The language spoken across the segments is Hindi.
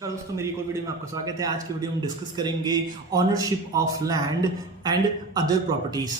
दोस्तों, मेरी एक और वीडियो में आपका स्वागत है। आज की वीडियो में डिस्कस करेंगे ownership of land and other properties.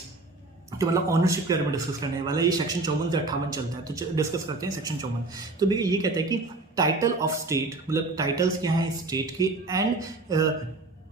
तो मतलब ऑनरशिप के बारे में डिस्कस करने वाला है। ये सेक्शन 54 से 58 चलता है, तो डिस्कस करते हैं सेक्शन 54। तो भैया ये कहता है कि टाइटल ऑफ स्टेट, मतलब टाइटल्स क्या है स्टेट के, एंड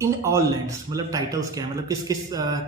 इन ऑल लैंड्स, मतलब टाइटल्स क्या है, मतलब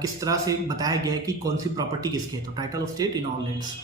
किस तरह से बताया गया है कि कौन सी प्रॉपर्टी किसकी है। तो title of state in all lands.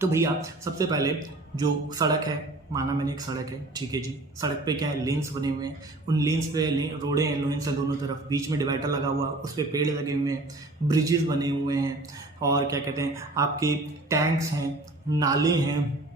तो भैया सबसे पहले जो सड़क है, माना मैंने एक सड़क है, ठीक है जी। सड़क पे क्या है, लेन्स बने हुए हैं, उन लेन्स पे रोडें हैं, लेन्स है दोनों तरफ, बीच में डिवाइडर लगा हुआ, उस पर पेड़ लगे हुए हैं, ब्रिजेस बने हुए हैं, और क्या कहते हैं आपके टैंक्स हैं, नाले हैं,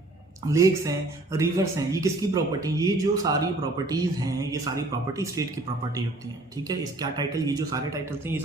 लेक्स हैं, रिवर्स हैं। ये किसकी प्रॉपर्टी? ये जो सारी प्रॉपर्टीज़ हैं, ये सारी प्रॉपर्टी स्टेट की प्रॉपर्टी होती हैं, ठीक है। इस क्या टाइटल, ये जो सारे टाइटल्स हैं, ये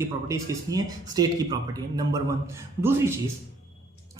प्रॉपर्टीज़ किसकी हैं? स्टेट की प्रॉपर्टी है, नंबर 1। दूसरी चीज़,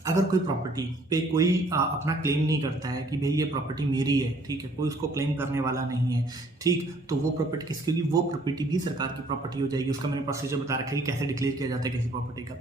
अगर कोई प्रॉपर्टी पे कोई अपना क्लेम नहीं करता है कि भाई ये प्रॉपर्टी मेरी है, ठीक है, कोई उसको क्लेम करने वाला नहीं है, ठीक, तो वो प्रॉपर्टी किसकी होगी? वो प्रॉपर्टी भी सरकार की प्रॉपर्टी हो जाएगी। उसका मैंने प्रोसीजर बता रखा है कि कैसे डिक्लेयर किया जाता है किसी प्रॉपर्टी का,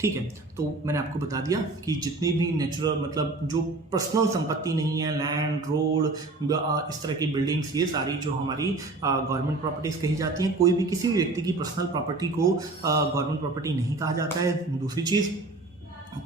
ठीक है। तो मैंने आपको बता दिया कि जितनी भी नेचुरल, मतलब जो पर्सनल संपत्ति नहीं है, लैंड, रोड, इस तरह की बिल्डिंग्स, ये सारी जो हमारी गवर्नमेंट प्रॉपर्टीज कही जाती हैं। कोई भी किसी भी व्यक्ति की पर्सनल प्रॉपर्टी को गवर्नमेंट प्रॉपर्टी नहीं कहा जाता है। दूसरी चीज़,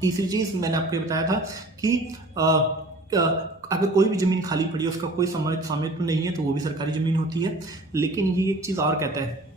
तीसरी चीज मैंने आपको बताया था कि अगर कोई भी जमीन खाली पड़ी है, उसका कोई स्वामित्व नहीं है, तो वो भी सरकारी जमीन होती है। लेकिन ये एक चीज और कहता है,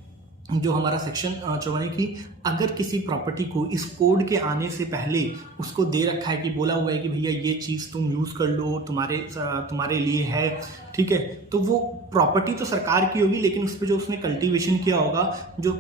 जो हमारा सेक्शन 54 की, अगर किसी प्रॉपर्टी को इस कोड के आने से पहले उसको दे रखा है कि बोला हुआ है कि भैया ये चीज़ तुम यूज़ कर लो, तुम्हारे लिए है, ठीक है, तो वो प्रॉपर्टी तो सरकार की होगी, लेकिन उस पर जो उसने कल्टीवेशन किया होगा, जो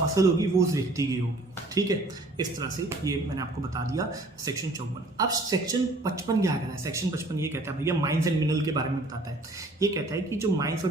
फसल होगी, वो उस व्यक्ति की होगी, ठीक है। इस तरह से ये मैंने आपको बता दिया सेक्शन 54। अब सेक्शन 55 क्या कहता है? सेक्शन 55 ये कहता है भैया माइंस एंड मिनरल के बारे में बताता है। ये कहता है कि जो माइंस और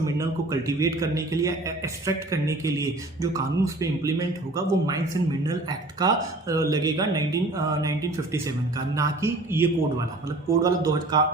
मिनरल को कल्टीवेट करने के लिए, एक्सट्रैक्ट करने के लिए जो कानून उस पर इम्प्लीमेंट होगा, वो माइंस एंड मिनरल एक्ट का लगेगा 1957 का, ना कि ये कोड वाला। मतलब कोड वाला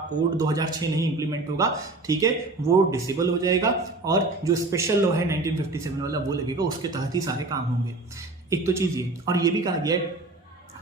कोड 2006 नहीं इम्प्लीमेंट होगा, ठीक है, वो डिसेबल हो जाएगा, और जो स्पेशल लॉ है 1957 वाला वो लगेगा, उसके तहत ही सारे काम होंगे। एक तो चीज़ ये, और ये भी कहा गया है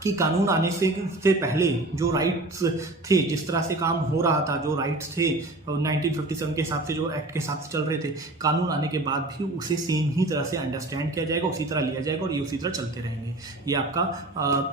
कि कानून आने से पहले जो राइट्स थे, जिस तरह से काम हो रहा था, जो राइट्स थे 1957 के हिसाब से, जो एक्ट के हिसाब से चल रहे थे, कानून आने के बाद भी उसे सेम ही तरह से अंडरस्टैंड किया जाएगा, उसी तरह लिया जाएगा, और ये उसी तरह चलते रहेंगे। ये आपका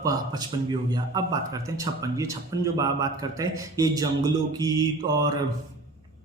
55 भी हो गया। अब बात करते हैं 56। ये 56 जो बात करता है, ये जंगलों की और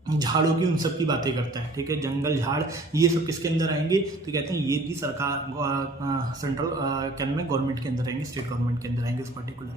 झाड़ों की, उन सब की बातें करता है, ठीक है। जंगल, झाड़, ये सब किसके अंदर आएंगे? तो कहते हैं ये भी सरकार, सेंट्रल गवर्नमेंट के अंदर आएंगे, स्टेट गवर्नमेंट के अंदर आएंगे उस पर्टिकुलर।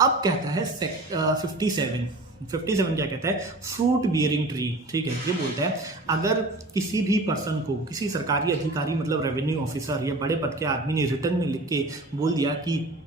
अब कहता है 57 क्या कहता है? फ्रूट बियरिंग ट्री, ठीक है। ये बोलता है अगर किसी भी पर्सन को, किसी सरकारी अधिकारी, मतलब रेवेन्यू ऑफिसर या बड़े पद के आदमी ने रिटर्न में लिख के बोल दिया कि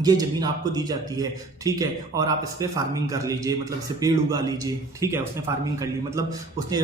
ये जमीन आपको दी जाती है, ठीक है, और आप इस पर फार्मिंग कर लीजिए, मतलब इसे पेड़ उगा लीजिए, ठीक है, उसने फार्मिंग कर ली, मतलब उसने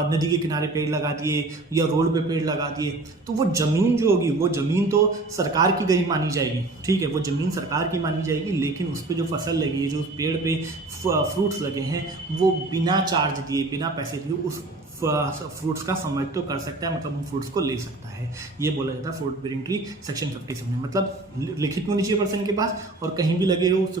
नदी के किनारे पेड़ लगा दिए या रोड पे पेड़ लगा दिए, तो वो जमीन जो होगी, वो जमीन तो सरकार की गई मानी जाएगी, ठीक है, वो जमीन सरकार की मानी जाएगी। लेकिन उस पर जो फसल लगी है, जो उस पेड़ पे फ्रूट्स लगे हैं, वो बिना चार्ज दिए, बिना पैसे दिए उस फ्रूट्स का संरक्षण तो कर सकता है, मतलब उन फ्रूट्स को ले सकता है। ये बोला जाता है फ्रूट बियरिंग ट्री सेक्शन 57 में। मतलब लिखित होनी चाहिए पर्सन के पास, और कहीं भी लगे हो उससे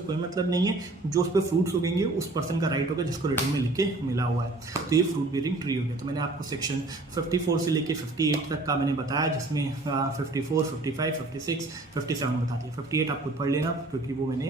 कोई मतलब नहीं है। जो उस पर फ्रूट्स उगेंगे उस पर्सन का राइट होगा, जिसको रिटर्न में लिख के मिला हुआ है। तो ये फ्रूट बियरिंग ट्री हो गया। तो मैंने आपको सेक्शन 54 से लेके 58 तक का मैंने बताया, जिसमें 54, 55, 56, 57 बता दिया। 58 आप खुद पढ़ लेना, क्योंकि वो मैंने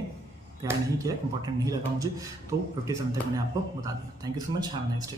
तैयार नहीं किया, इंपॉर्टेंट नहीं लगा मुझे, तो 57 तक मैंने आपको बता दिया। Thank you so much, have a nice day.